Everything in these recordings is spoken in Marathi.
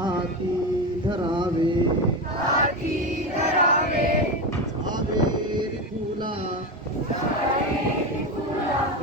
हाती धरावे झावेरी फुला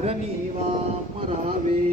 रनिवा मरावे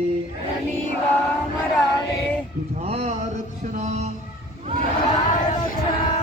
तुझा रक्षणा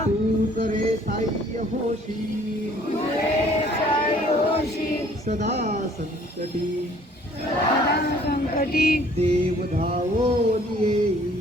तू करे साह्य होशी सदा संकटी देव धावून येई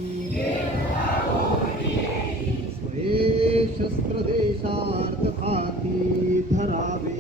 स्वये शस्त्र देशार्थ हाती धरावे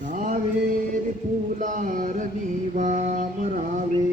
जावेरी फुला रनिवा मरावे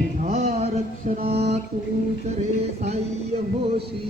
तुझा रक्षणा तू करे साह्य होशी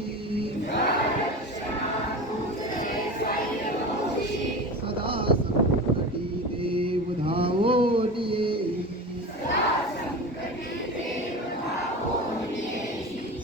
सदा संकटी देव धावून येई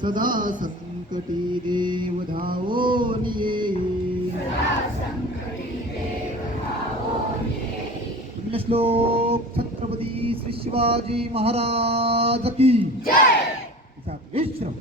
सदा संकटी देव धावून येई श्लोक छत्रपती श्री शिवाजी महाराज की जय. विश्राम.